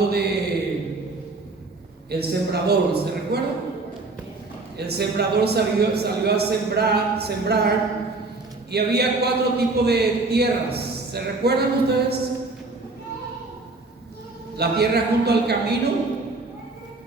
hablando de el sembrador, ¿se recuerdan? El sembrador salió a sembrar y había 4 tipos de tierras. ¿Se recuerdan ustedes? La tierra junto al camino,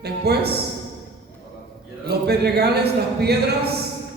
después los pedregales, las piedras,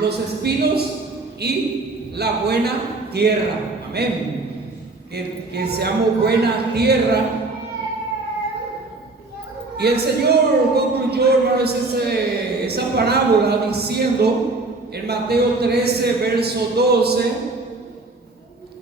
los espinos y la buena tierra. Amén. Que seamos buena tierra. Y el Señor concluyó, hermanos, esa parábola diciendo en Mateo 13, verso 12,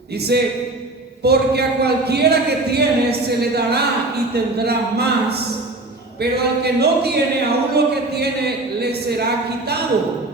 dice: porque a cualquiera que tiene se le dará y tendrá más, pero al que no tiene, aún lo que tiene le será quitado.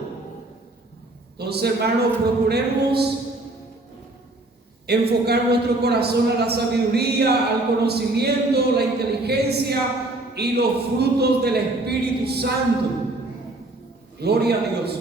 Entonces, hermanos, procuremos enfocar nuestro corazón a la sabiduría, al conocimiento, la inteligencia y los frutos del Espíritu Santo. Gloria a Dios.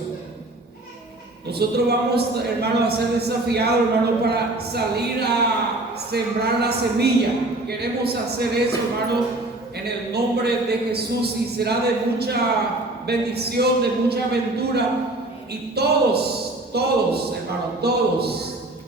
Nosotros vamos, hermanos, a ser desafiados, hermanos, para salir a sembrar la semilla. Queremos hacer eso, hermanos, en el nombre de Jesús, y será de mucha bendición, de mucha aventura. Y todos, hermanos, todos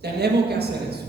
tenemos que hacer eso.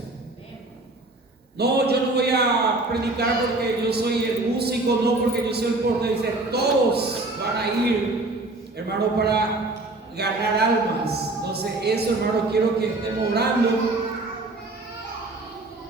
No, yo no voy a predicar porque yo soy el músico, no porque yo soy el portero. Dice, todos van a ir, hermanos, para ganar almas. Entonces eso, hermano, quiero que estemos orando.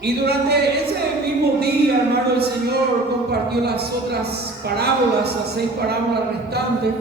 Y durante ese mismo día, hermano, el Señor compartió las otras parábolas, las 6 parábolas restantes.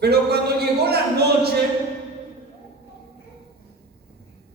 Pero cuando llegó la noche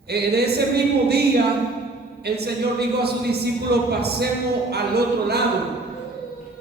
de ese mismo día, el Señor dijo a sus discípulos: pasemos al otro lado.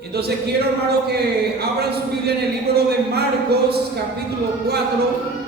Entonces quiero, hermano, que abran su Biblia en el libro de Marcos, capítulo 4.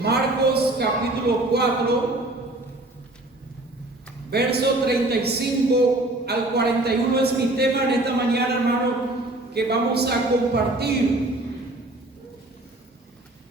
Marcos, capítulo 4, verso 35 al 41 es mi tema en esta mañana, hermano, que vamos a compartir.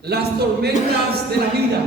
Las tormentas de la vida.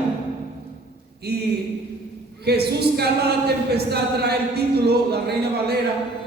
Y Jesús calma la tempestad, trae el título, la Reina Valera.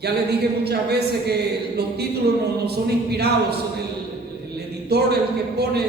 Ya le dije muchas veces que los títulos no son inspirados, son el editor el que pone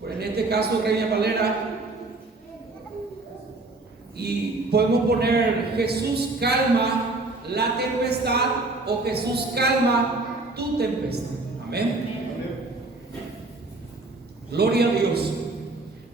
pero en este caso Reina Valera. Y podemos poner: Jesús calma la tempestad, o Jesús calma tu tempestad. Amén. Gloria a Dios.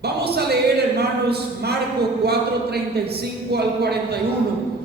Vamos a leer, hermanos, Marcos 4, 35 al 41.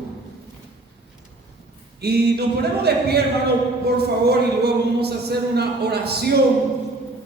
Y nos ponemos de pie, hermano, por favor, y luego vamos a hacer una oración.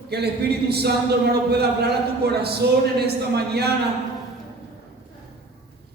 Que el Espíritu Santo, hermano, pueda hablar a tu corazón en esta mañana.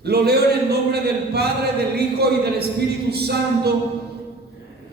Lo leo en el nombre del Padre, del Hijo y del Espíritu Santo.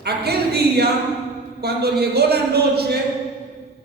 Aquel día, cuando llegó la noche,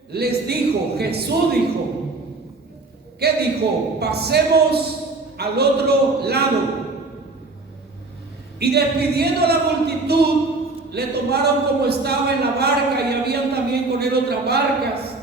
les dijo, Jesús dijo, ¿qué dijo? Pasemos al otro lado. Y despidiendo a la multitud, le tomaron como estaba en la barca, y habían también con él otras barcas.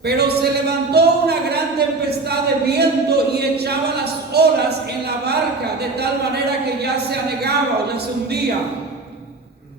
Pero se levantó una gran tempestad de viento y echaba las olas en la barca, de tal manera que ya se anegaba o ya se hundía.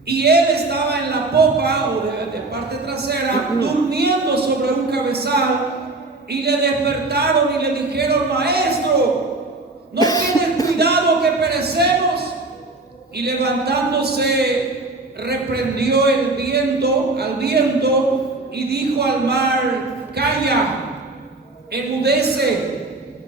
Y él estaba en la popa o de parte trasera, durmiendo sobre un cabezal. Y le despertaron y le dijeron: Maestro, ¿no tienes cuidado que perecemos? Y levantándose, reprendió al viento y dijo al mar: Calla, enmudece.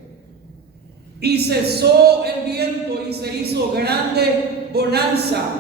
Y cesó el viento y se hizo grande bonanza.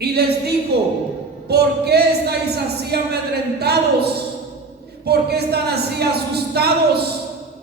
Y les dijo: ¿por qué estáis así amedrentados? ¿Por qué están así asustados?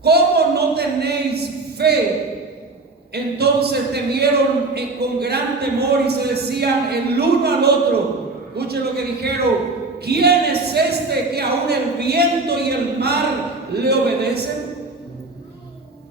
¿Cómo no tenéis fe? Entonces temieron con gran temor y se decían el uno al otro. Escuchen lo que dijeron: ¿quién es este que aún el viento y el mar le obedecen?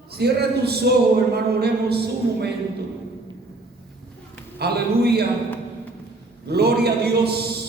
Cierra tus ojos, hermano, oremos un momento. Aleluya, gloria a Dios.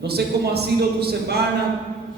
No sé cómo ha sido tu semana,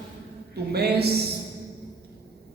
tu mes.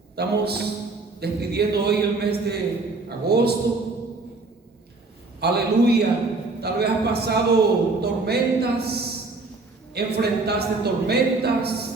Estamos despidiendo hoy el mes de agosto. Aleluya. Tal vez has pasado tormentas, enfrentaste tormentas,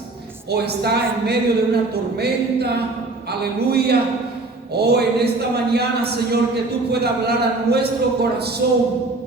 o está en medio de una tormenta. Aleluya. Oh, en esta mañana, Señor, que tú puedas hablar a nuestro corazón.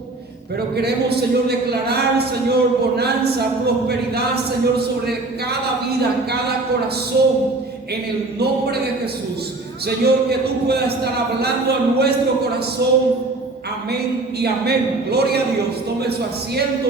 Pero queremos, Señor, declarar, Señor, bonanza, prosperidad, Señor, sobre cada vida, cada corazón, en el nombre de Jesús. Señor, que tú puedas estar hablando a nuestro corazón. Amén y amén. Gloria a Dios. Tome su asiento.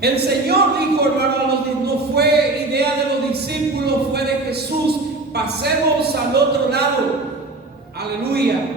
El Señor dijo, hermano, no fue idea de los discípulos, fue de Jesús. Pasemos al otro lado. Aleluya.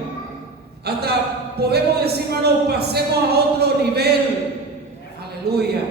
Hasta podemos decir, hermano, pasemos a otro nivel. Aleluya.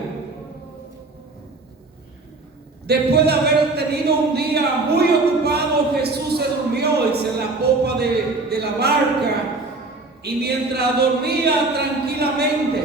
Después de haber tenido un día muy ocupado, Jesús se durmió en la popa de la barca. Y mientras dormía tranquilamente,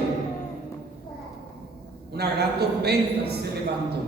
una gran tormenta se levantó.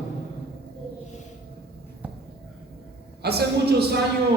Hace muchos años,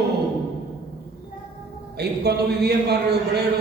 ahí cuando vivía en Barrio Obrero,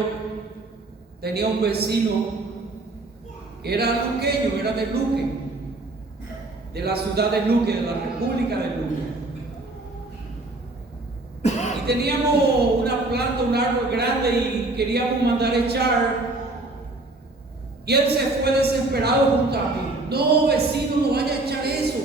tenía un vecino que era luqueño, era de Luque, de la ciudad de Luque, de la República de Luque. Y teníamos una planta, un árbol grande y queríamos mandar echar. Y él se fue desesperado junto a mí. No, vecino, no vaya a echar eso.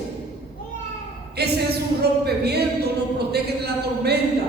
Ese es un rompeviento, nos protege de la tormenta.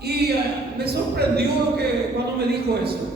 Y me sorprendió cuando me dijo eso.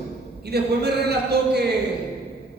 Y después me relató que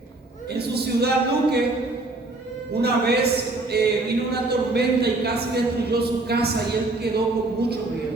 en su ciudad, Luque, una vez vino una tormenta y casi destruyó su casa y él quedó con mucho miedo.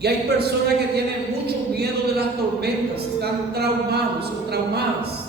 Y hay personas que tienen mucho miedo de las tormentas, están traumados, son traumadas.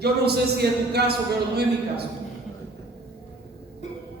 Yo no sé si es tu caso, pero no es mi caso.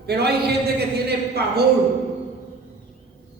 Pero hay gente que tiene pavor.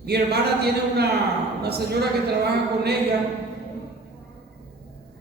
Mi hermana tiene una señora que trabaja con ella.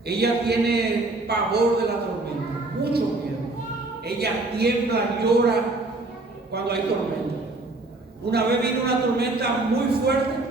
Ella tiene pavor de la tormenta, mucho miedo. Ella tiembla, llora cuando hay tormenta. Una vez vino una tormenta muy fuerte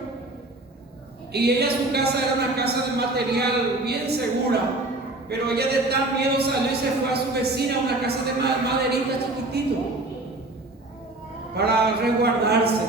y su casa era una casa de material bien segura, pero ella de tan miedo salió y se fue a su vecina a una casa de maderita chiquitito para resguardarse.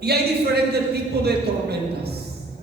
Y hay diferentes tipos de tormentas.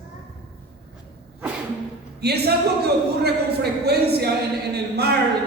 Y es algo que ocurre con frecuencia en el mar,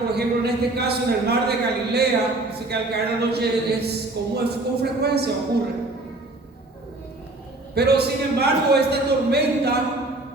por ejemplo, en este caso, en el mar de Galilea. Así que al caer la noche con frecuencia ocurre. Pero sin embargo, esta tormenta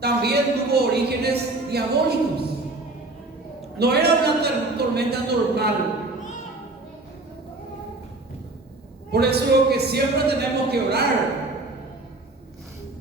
también tuvo orígenes diabólicos. No era una tormenta normal. Por eso que siempre tenemos que orar.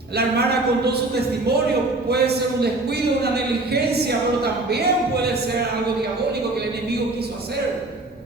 La hermana contó su testimonio. Puede ser un descuido, una negligencia, pero también puede ser algo diabólico que el enemigo quiso hacer.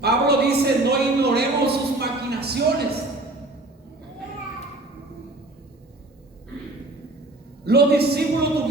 Pablo dice: no ignoremos sus maquinaciones. Los discípulos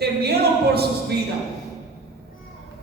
temieron por sus vidas.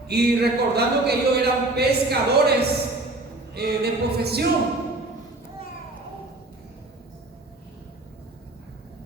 Y recordando que ellos eran pescadores de profesión.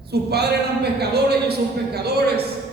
Sus padres eran pescadores, ellos son pescadores.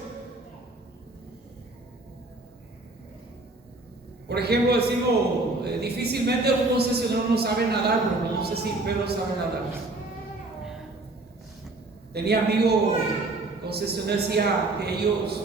Por ejemplo, decimos, difícilmente un concesionario no sabe nadar, pero no sé si Pedro sabe nadar. Tenía amigos concesionarios, decía que ellos,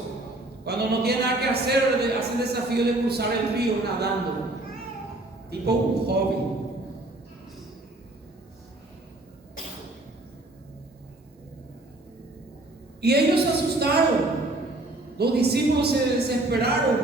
cuando no tienen nada que hacer, hacen desafío de cruzar el río nadando, tipo un hobby. Y ellos se asustaron, los discípulos se desesperaron,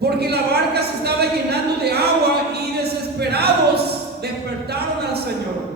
porque la barca se estaba llenando de agua y desesperados despertaron al Señor.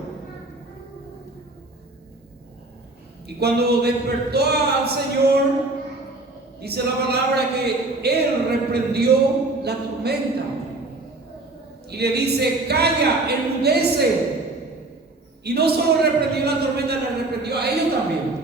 Y cuando despertó al Señor, dice la palabra que Él reprendió la tormenta y le dice: calla, enmudece. Y no solo reprendió la tormenta, la reprendió a ellos también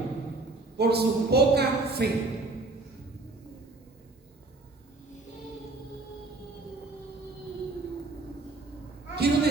por su poca fe.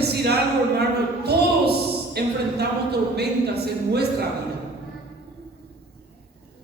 decir algo, hermano. Todos enfrentamos tormentas en nuestra vida.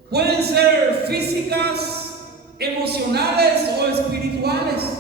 Pueden ser físicas, emocionales o espirituales.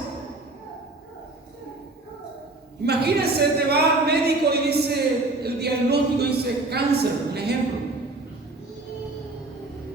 Imagínense, te va al médico y dice, el diagnóstico dice cáncer, un ejemplo.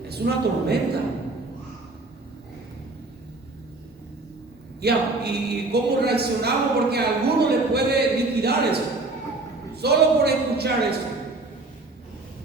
Es una tormenta. ¿Y cómo reaccionamos? Porque a alguno le puede liquidar eso, solo por escuchar eso.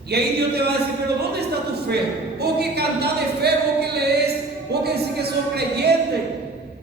Y ahí Dios te va a decir, pero ¿dónde está tu fe? Vos que cantás de fe, vos que lees, vos que decís que sos creyente.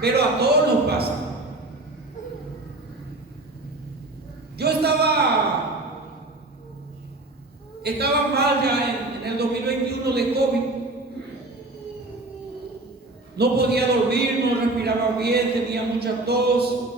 Pero a todos nos pasa. Yo estaba mal ya en el 2021 de COVID. No podía dormir, no respiraba bien, tenía mucha tos.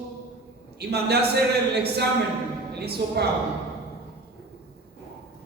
Y mandé a hacer el examen, el hisopado.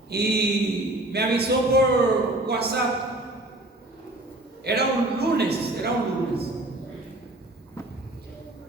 Y me avisó por WhatsApp. Era un lunes.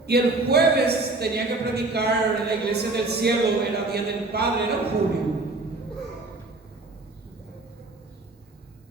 Y el jueves tenía que predicar en la iglesia del cielo, era Día del Padre, era julio.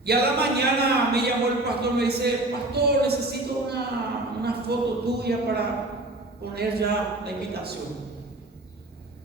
Y a la mañana me llamó el pastor, me dice, pastor, necesito una foto tuya para poner ya la invitación.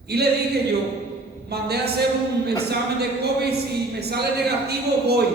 Y le dije yo, mandé a hacer un examen de COVID, si me sale negativo voy,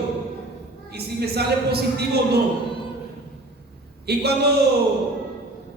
y si me sale positivo no. Y cuando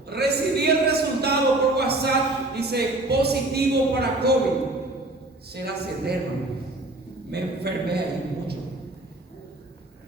recibí el resultado por WhatsApp, dice positivo para COVID, será severo. Me enfermé ahí mucho.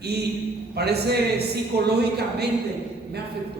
Y parece psicológicamente me afectó.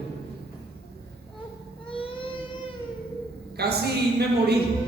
Casi me morí.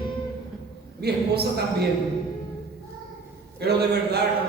Mi esposa también. Pero de verdad,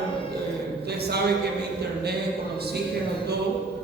ustedes saben que me interné con oxígeno y todo.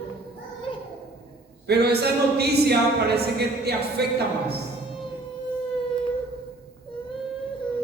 Pero esa noticia parece que te afecta más.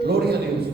Gloria a Dios.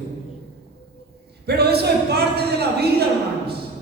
Pero eso es parte de la vida, hermanos.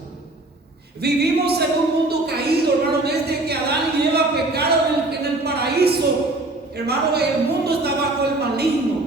Vivimos en un mundo caído, hermano. Desde que Adán y Eva pecaron en el paraíso, hermano, el mundo está bajo el maligno.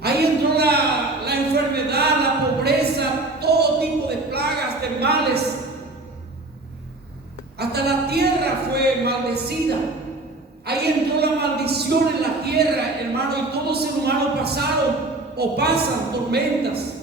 Ahí entró la enfermedad, la pobreza, todo tipo de plagas, de males. Hasta la tierra fue maldecida. Ahí entró la maldición en la tierra, hermano, y todo ser humano pasaron o pasan tormentas.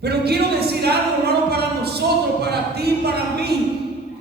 Pero quiero decir algo, hermano, para nosotros, para ti, para mí.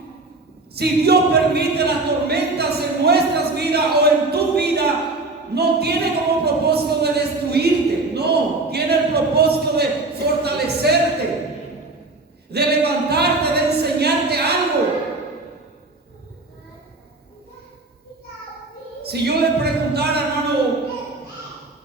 Si Dios permite las tormentas en nuestras vidas o en tu vida, no tiene como propósito de destruirte, no, tiene el propósito de fortalecerte, de levantarte, de enseñarte algo. Si yo le preguntara, hermano,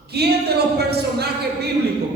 ¿quién de los personajes bíblicos,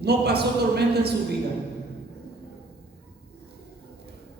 no pasó tormenta en su vida?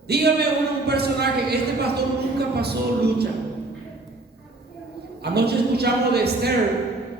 Dígame un personaje, este pastor nunca pasó lucha. Anoche escuchamos de Esther.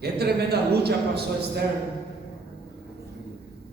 Qué tremenda lucha pasó Esther.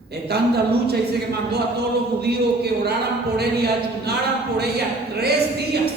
De tanta lucha, dice que mandó a todos los judíos que oraran por él y ayunaran por ella 3 días.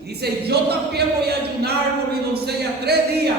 Y dice, yo también voy a ayunar por mi doncella 3 días.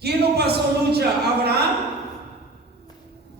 ¿Quién no pasó lucha? ¿Abraham?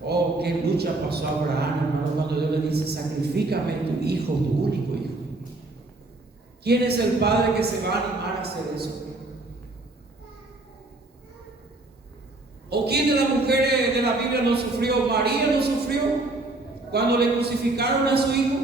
Oh, qué lucha pasó Abraham, hermano, cuando Dios le dice, sacrifícame tu hijo, tu único hijo. ¿Quién es el padre que se va a animar a hacer eso? ¿O quién de las mujeres de la Biblia no sufrió? María no sufrió cuando le crucificaron a su hijo.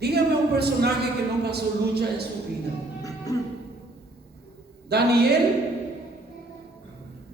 Dígame un personaje que no pasó lucha en su vida.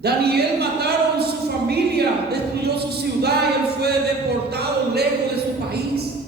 Daniel mataron su familia, destruyó su ciudad y él fue deportado lejos de su país.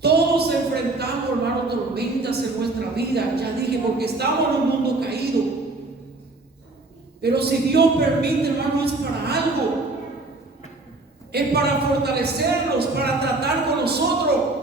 Todos enfrentamos, hermano, tormentas en nuestra vida, ya dije, porque estamos en un mundo caído. Pero si Dios permite, hermano, es para algo. Es para fortalecernos, para tratar con nosotros.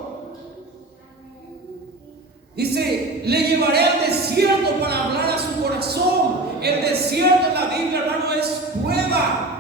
Dice, le llevaré al desierto para hablar a su corazón. El desierto en la Biblia, hermano, es prueba.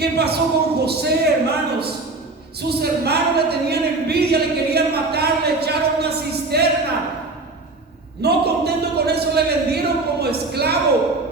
¿Qué pasó con José, hermanos? Sus hermanos le tenían envidia, le querían matar, le echaron una cisterna. No contento con eso, le vendieron como esclavo.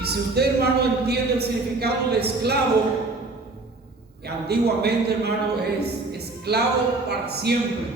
Y si usted, hermano, entiende el significado de esclavo, antiguamente, hermano, es esclavo para siempre.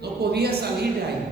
No podía salir de ahí.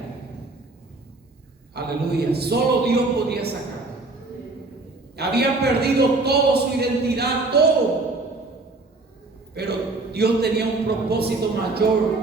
Aleluya. Solo Dios podía sacar. Había perdido todo, su identidad, todo. Pero Dios tenía un propósito mayor.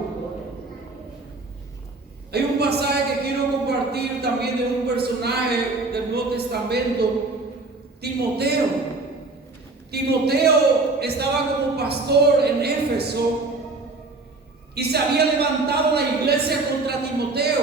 Hay un pasaje que quiero compartir también de un personaje del Nuevo Testamento, Timoteo. Timoteo estaba como pastor en Éfeso y se había levantado la iglesia contra Timoteo.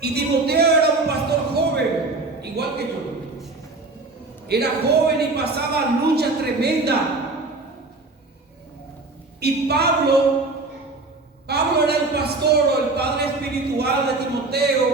Y Timoteo era un pastor joven, igual que yo. Era joven y pasaba luchas tremendas. Y Pablo era el pastor o el padre espiritual de Timoteo.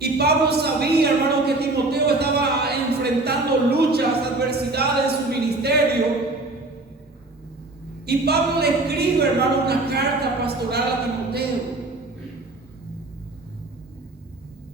Y Pablo sabía, hermano, que Timoteo estaba enfrentando luchas, adversidades en su ministerio. Y Pablo le escribe, hermano, una carta pastoral a Timoteo.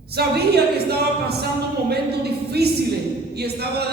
Sabía que estaba pasando momentos difíciles y estaba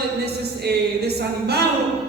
desanimado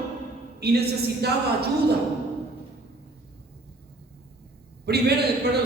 y necesitaba ayuda.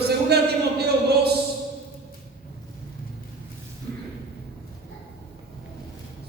Segunda Timoteo 2.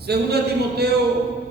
Segunda Timoteo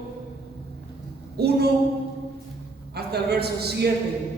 1 hasta el verso 7.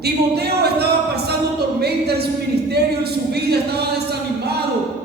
Timoteo estaba pasando tormenta en su ministerio, en su vida, estaba desanimado.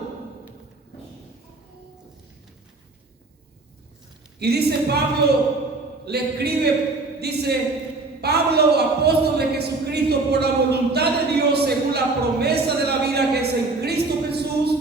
Y dice Pablo, le escribe, dice: Pablo, apóstol de Jesucristo, por la voluntad de Dios, según la promesa de la vida que es en Cristo Jesús,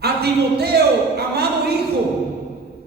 a Timoteo, amado hijo.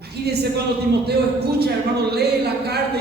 Imagínense cuando Timoteo escucha, hermano, lee la carta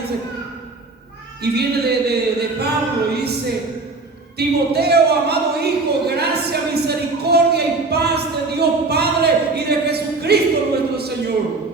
y viene de Pablo y dice: Timoteo, amado hijo, gracia, misericordia y paz de Dios Padre y de Jesucristo nuestro Señor.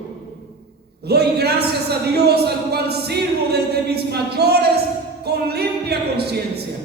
Doy gracias a Dios, al cual sirvo desde mis mayores con limpia conciencia,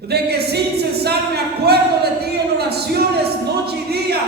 de que sin cesar me acuerdo de ti en oraciones noche y día.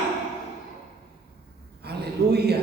Aleluya.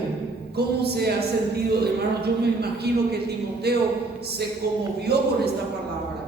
¿Cómo se ha sentido, hermano? Yo me imagino que Timoteo se conmovió con esta palabra.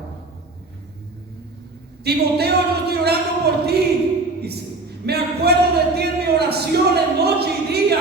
Timoteo, yo estoy orando por ti. Dice: me acuerdo de ti en mi oración en noche y día.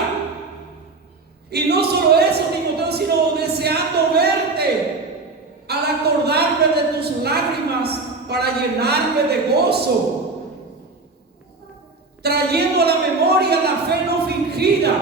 Y no solo eso, Timoteo, sino deseando verte, al acordarme de tus lágrimas para llenarme de gozo, trayendo a la memoria la fe no fingida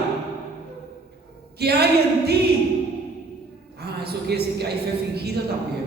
que hay en ti. Eso quiere decir que hay fe fingida también.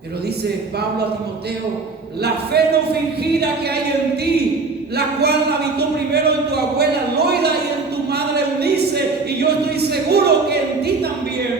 Pero dice Pablo a Timoteo: la fe no fingida que hay en ti, la cual habitó primero en tu abuela Loida y en tu madre Eunice, y yo estoy seguro que en ti también.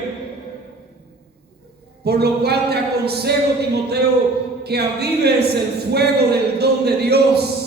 Por lo cual te aconsejo, Timoteo, que avives el fuego del don de Dios.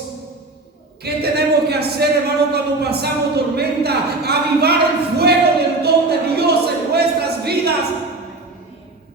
¿Qué tenemos que hacer, hermano, cuando pasamos tormenta? Avivar el fuego del don de Dios en nuestras vidas.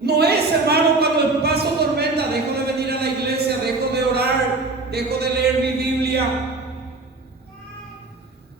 No es, hermano, cuando paso tormenta, dejo de venir a la iglesia, dejo de orar, dejo de leer mi Biblia.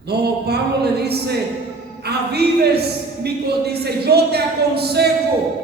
No, Pablo le dice: avives, dice, yo te aconsejo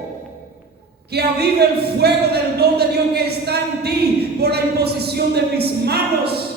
que avive el fuego del don de Dios que está en ti por la imposición de mis manos.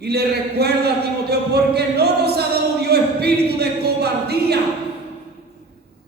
Y le recuerda a Timoteo: porque no nos ha dado Dios espíritu de cobardía.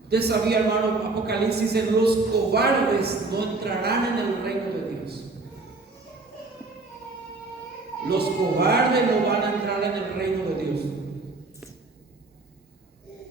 Usted sabía, hermano, Apocalipsis dice: los cobardes no entrarán en el reino de Dios. Los cobardes no van a entrar en el reino de Dios.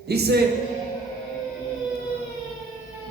Dice: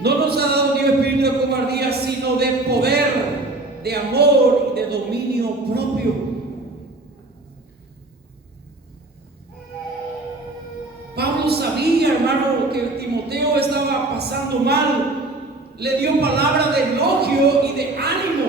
no nos ha dado Dios espíritu de cobardía, sino de poder, de amor y de dominio propio. Pablo sabía, hermano, que Timoteo estaba pasando mal. Le dio palabra de elogio y de ánimo.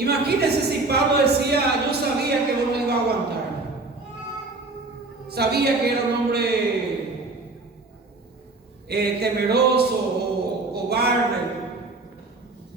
Imagínate temeroso o cobarde,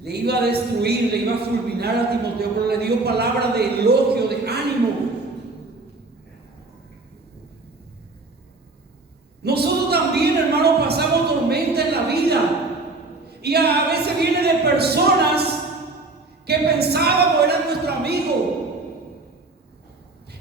le iba a destruir, le iba a fulminar a Timoteo, pero le dio palabra de elogio, de ánimo. Nosotros también, hermanos, pasamos tormenta en la vida. Y a veces viene de personas que pensábamos eran nuestro amigo,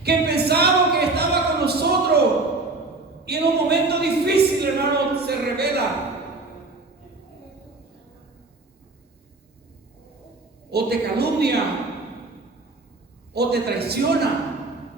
que pensábamos que estaba con nosotros, y en un momento difícil, hermano, se revela. O te calumnia, o te traiciona.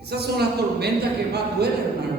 Esas son las tormentas que más duelen, hermano.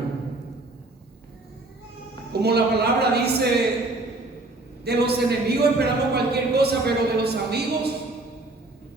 Como la palabra dice, de los enemigos esperamos cualquier cosa, pero de los amigos,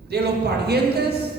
de los parientes,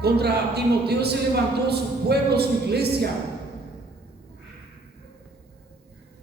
contra Timoteo se levantó su pueblo, su iglesia.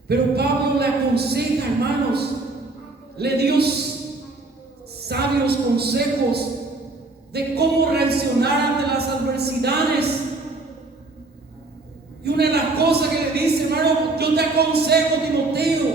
Pero Pablo le aconseja, hermanos, le dio sabios consejos de cómo reaccionar ante las adversidades. Y una de las cosas que le dice, hermano, yo te aconsejo, Timoteo,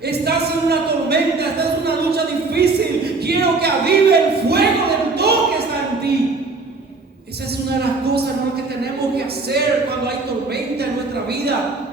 estás en una tormenta, estás en una lucha difícil, quiero que avive el fuego del don que está en ti. Esa es una de las cosas, hermano, que tenemos que hacer cuando hay tormenta en nuestra vida.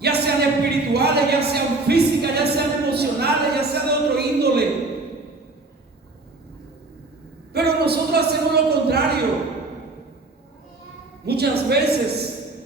Ya sean espirituales, ya sean físicas, ya sean emocionales, ya sean de otro índole. Pero nosotros hacemos lo contrario. Muchas veces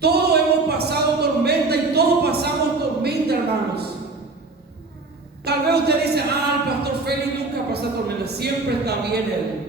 todos hemos pasado tormenta y todos pasamos tormenta, hermanos. Tal vez usted dice, el pastor Félix nunca pasa tormenta, siempre está bien él.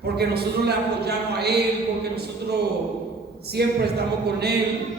Porque nosotros le apoyamos a él, porque nosotros siempre estamos con él.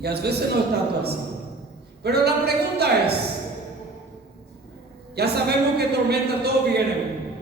Y a veces no es tanto así. Pero la pregunta es, ya sabemos que tormenta todos vienen.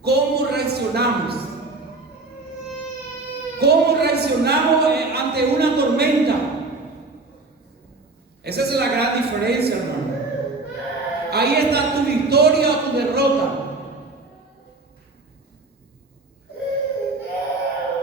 ¿Cómo reaccionamos? ¿Cómo reaccionamos ante una tormenta? Esa es la gran diferencia, hermano. Ahí está tu victoria o tu derrota.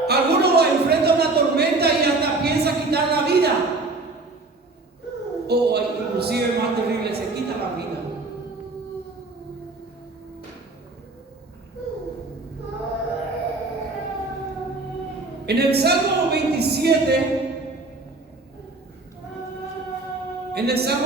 Algunos enfrentan una tormenta y hasta piensa quitar la vida. O inclusive más terrible, se quita la vida. En el Salmo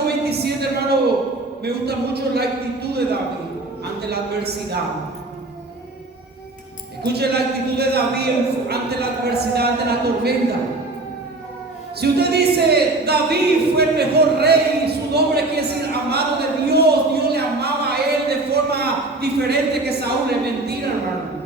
27, hermano, me gusta mucho la actitud de David ante la adversidad. Escuche la actitud de David ante la adversidad, ante la tormenta. Si usted dice, David fue el mejor rey, su nombre quiere decir amado de Dios, Dios le amaba a él de forma diferente que Saúl, es mentira, hermano.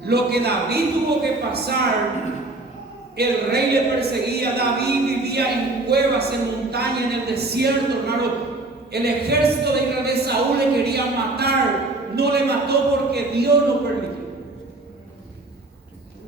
Lo que David tuvo que pasar, el rey le perseguía, David vivía en cuevas, en montañas, en el desierto, hermano. El ejército de Israel, Saúl le quería matar, no le mató porque Dios lo permitió.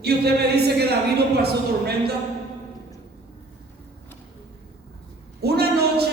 Y usted me dice que David no pasó tormenta. Una noche,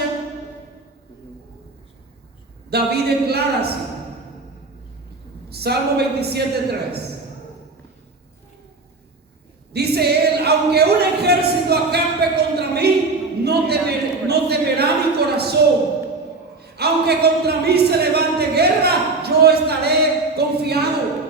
David declara así, Salmo 27:3. Dice él, aunque un ejército acampe contra mí, no temerá mi corazón. Aunque contra mí se levante guerra, yo estaré confiado.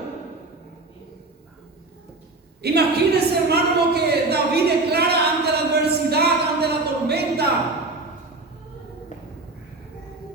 Imagínense, hermano, lo que David declara ante la adversidad, ante la tormenta.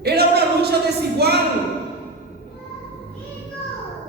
Era una lucha desigual.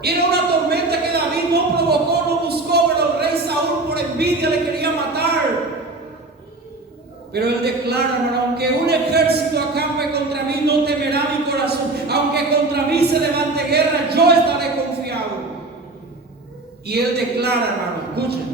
Era una tormenta que David no provocó, no buscó, pero el rey Saúl por envidia le quería matar. Pero él declara, hermano, aunque un ejército acampe contra mí, no temerá mi corazón. Aunque contra mí se levante guerra, yo estaré confiado. Y él declara, hermano, escuchen,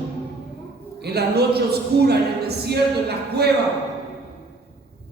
en la noche oscura, en el desierto, en la cueva.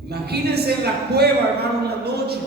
Imagínense en la cueva, hermano, en la noche.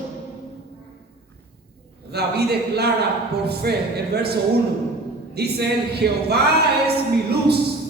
David declara por fe, el verso 1. Dice él, Jehová es mi luz.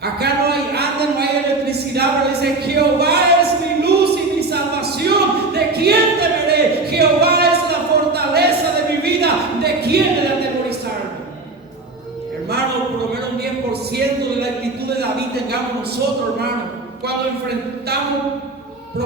Acá no hay electricidad, pero dice, Jehová es mi luz y mi salvación. ¿De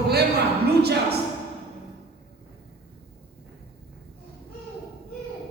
problemas, luchas.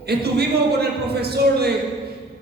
Estuvimos con el profesor de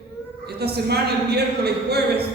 esta semana, el miércoles y jueves,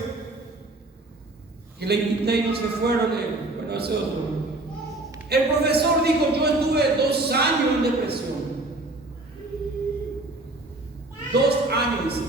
que le invité y no se fueron. Bueno, ese otro. El profesor dijo: yo estuve 2 años en depresión. 2 años, dice.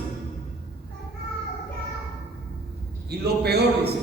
Y lo peor, dice,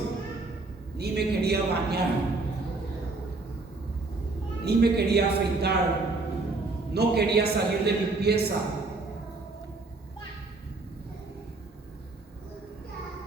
ni me quería bañar, ni me quería afeitar, no quería salir de mi pieza.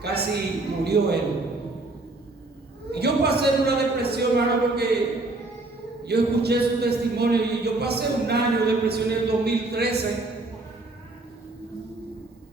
Casi murió él. Y yo pasé en una depresión, hermano, porque yo escuché su testimonio y yo pasé 1 año de depresión en el 2013.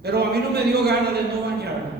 Pero a mí no me dio ganas de no bañarme.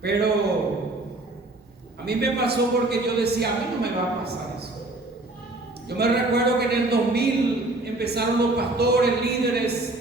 Pero a mí me pasó porque yo decía: a mí no me va a pasar eso. Yo me recuerdo que en el 2000 empezaron los pastores, líderes,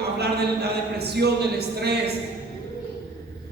hablar de la depresión, del estrés.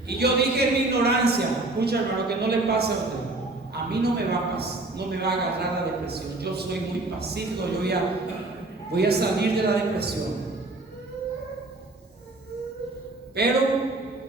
Y yo dije en mi ignorancia: escucha, hermano, que no le pase a usted. A mí no me va a agarrar la depresión. Yo soy muy pacífico, yo voy a salir de la depresión. Pero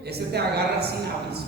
ese te agarra sin aviso.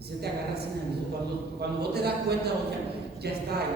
Ese te agarra sin aviso. Cuando vos te das cuenta, ya está ahí,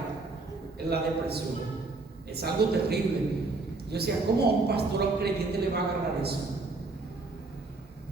en la depresión. Es algo terrible. Yo decía: ¿cómo a un pastor, a un creyente le va a agarrar eso?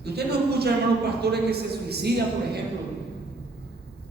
Y usted no escucha, hermanos, pastores que se suicidan, por ejemplo.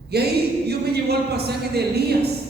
Y ahí Dios me llevó al pasaje de Elías.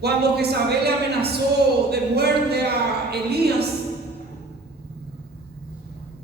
Cuando Jezabel le amenazó de muerte a Elías,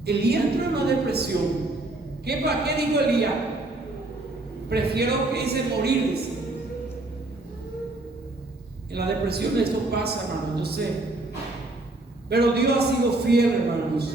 Elías entró en una depresión. ¿Qué dijo Elías? Prefiero que dice morir, dice. En la depresión esto pasa, hermanos, yo sé. Pero Dios ha sido fiel, hermanos.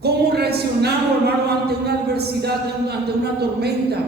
¿Cómo reaccionamos, hermano, ante una adversidad, ante una tormenta?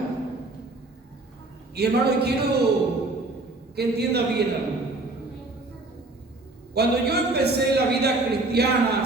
Y, hermano, quiero que entienda bien, hermano. Cuando yo empecé la vida cristiana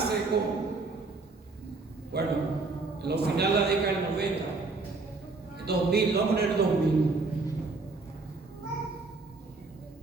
en los finales de la década del 90, 2000, vamos a poner 2000.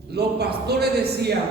Los pastores decían: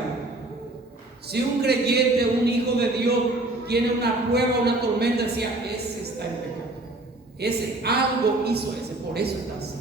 si un creyente, un hijo de Dios, tiene una prueba, una tormenta, decía: ese está en pecado. Ese algo hizo, por eso está así.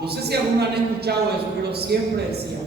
No sé si algunos han escuchado eso, pero siempre decía.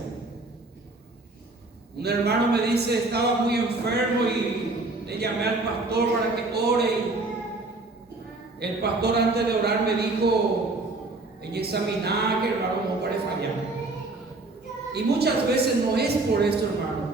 Un hermano me dice: estaba muy enfermo y le llamé al pastor para que ore. Y el pastor, antes de orar, me dijo: examinar que el hermano no puede fallar. Y muchas veces no es por eso, hermano.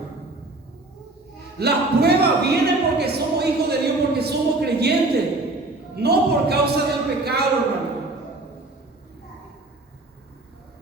La prueba viene porque somos hijos de Dios, porque somos creyentes, no por causa del pecado, hermano.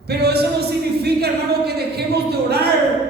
Pero eso no significa, hermano, que dejemos de orar.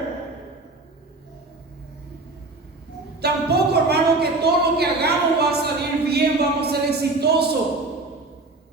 Tampoco, hermano, que todo lo que hagamos va a salir bien, vamos a ser exitosos.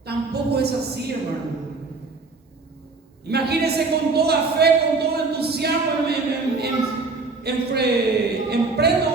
Tampoco es así, hermano. Imagínense con toda fe, con todo entusiasmo, emprendo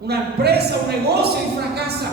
una empresa, un negocio y fracasa.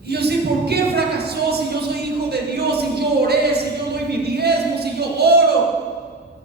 Y yo sé: ¿por qué fracasó? Si yo soy hijo de Dios, si yo oré, si yo doy mi diezmo, si yo oro.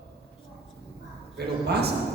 Pero pasa.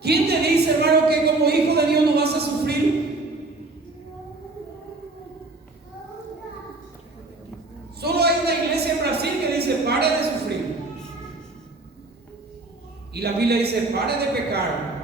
¿Quién te dice, hermano, que como hijo de Dios no vas a sufrir? Solo hay una iglesia en Brasil que dice: pare de sufrir. Y la Biblia dice: pare de pecar.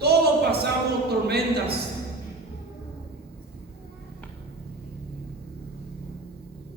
Todos pasamos tormentas.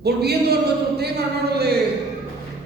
Volviendo a nuestro tema, hermano,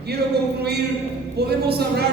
quiero concluir. Podemos hablar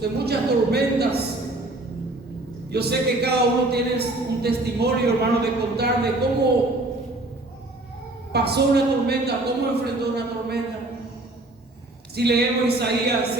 de muchas tormentas. Yo sé que cada uno tiene un testimonio, hermano, de contar de cómo pasó una tormenta, cómo enfrentó una tormenta. Si leemos Isaías,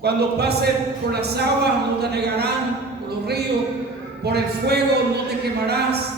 cuando pase por las aguas no te anegarán, por los ríos, por el fuego no te quemarás.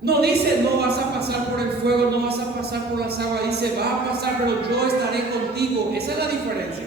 No dice: no vas a pasar por el fuego, no vas a pasar por las aguas. Dice: va a pasar, pero yo estaré contigo. Esa es la diferencia.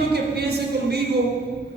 quiero que piense conmigo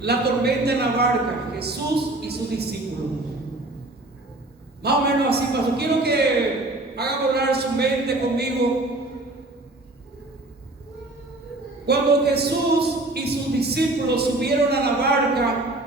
la tormenta en la barca, Jesús y sus discípulos. Más o menos así pasó. Quiero que haga volar su mente conmigo. Cuando Jesús y sus discípulos subieron a la barca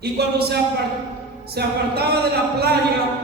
y cuando se apartaba de la playa,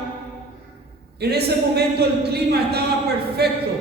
en ese momento el clima estaba perfecto.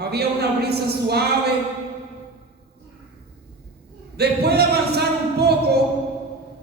Había una brisa suave. Después de avanzar un poco,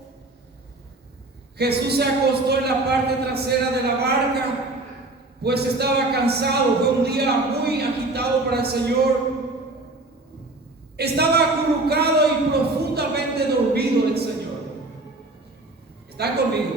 Jesús se acostó en la parte trasera de la barca, pues estaba cansado. Fue un día muy agitado para el Señor. Estaba acurrucado y profundamente dormido el Señor. ¿Está conmigo?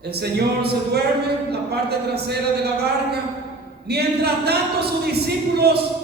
El Señor se duerme en la parte trasera de la barca. Mientras tanto, sus discípulos,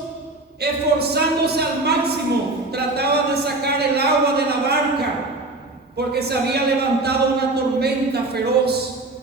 esforzándose al máximo, trataban de sacar el agua de la barca, porque se había levantado una tormenta feroz.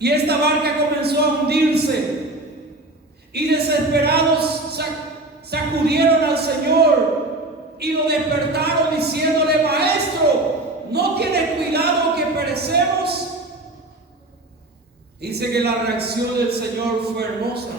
Y esta barca comenzó a hundirse. Y desesperados sacudieron al Señor y lo despertaron diciéndole: Maestro, ¿no tienes cuidado que perecemos? Dice que la reacción del Señor fue hermosa.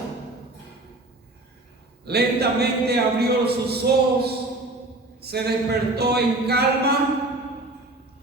Lentamente abrió sus ojos, se despertó en calma,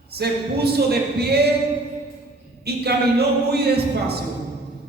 se puso de pie y caminó muy despacio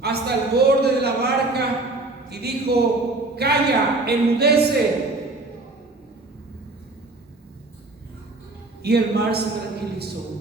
hasta el borde de la barca y dijo: Calla, enmudece. Y el mar se tranquilizó.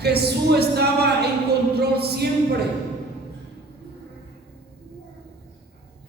Jesús estaba en control siempre.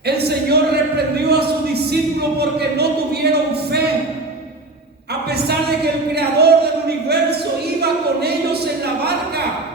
El Señor reprendió a sus discípulos porque no tuvieron fe, a pesar de que el Creador del universo iba con ellos en la barca.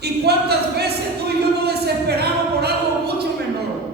¿Y cuántas veces tú y yo nos desesperamos por algo mucho menor?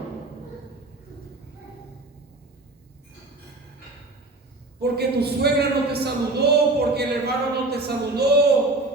Porque tu suegra no te saludó, porque el hermano no te saludó.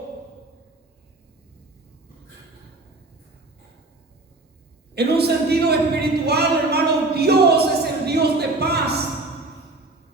En un sentido espiritual, hermano, Dios es el Dios de paz.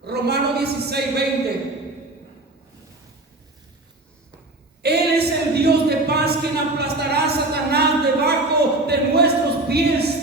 Romanos 16:20. Él es el Dios de paz, quien aplastará a Satanás debajo de nuestros pies.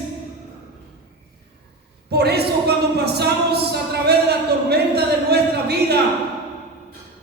Por eso, cuando pasamos a través de la tormenta de nuestra vida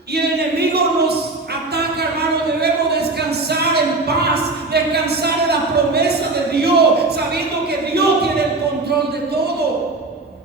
y el enemigo nos ataca, hermano, debemos descansar en paz, descansar en la promesa de Dios, sabiendo que Dios tiene el control de todo.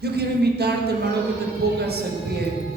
Yo quiero invitarte, hermano, que te pongas en pie.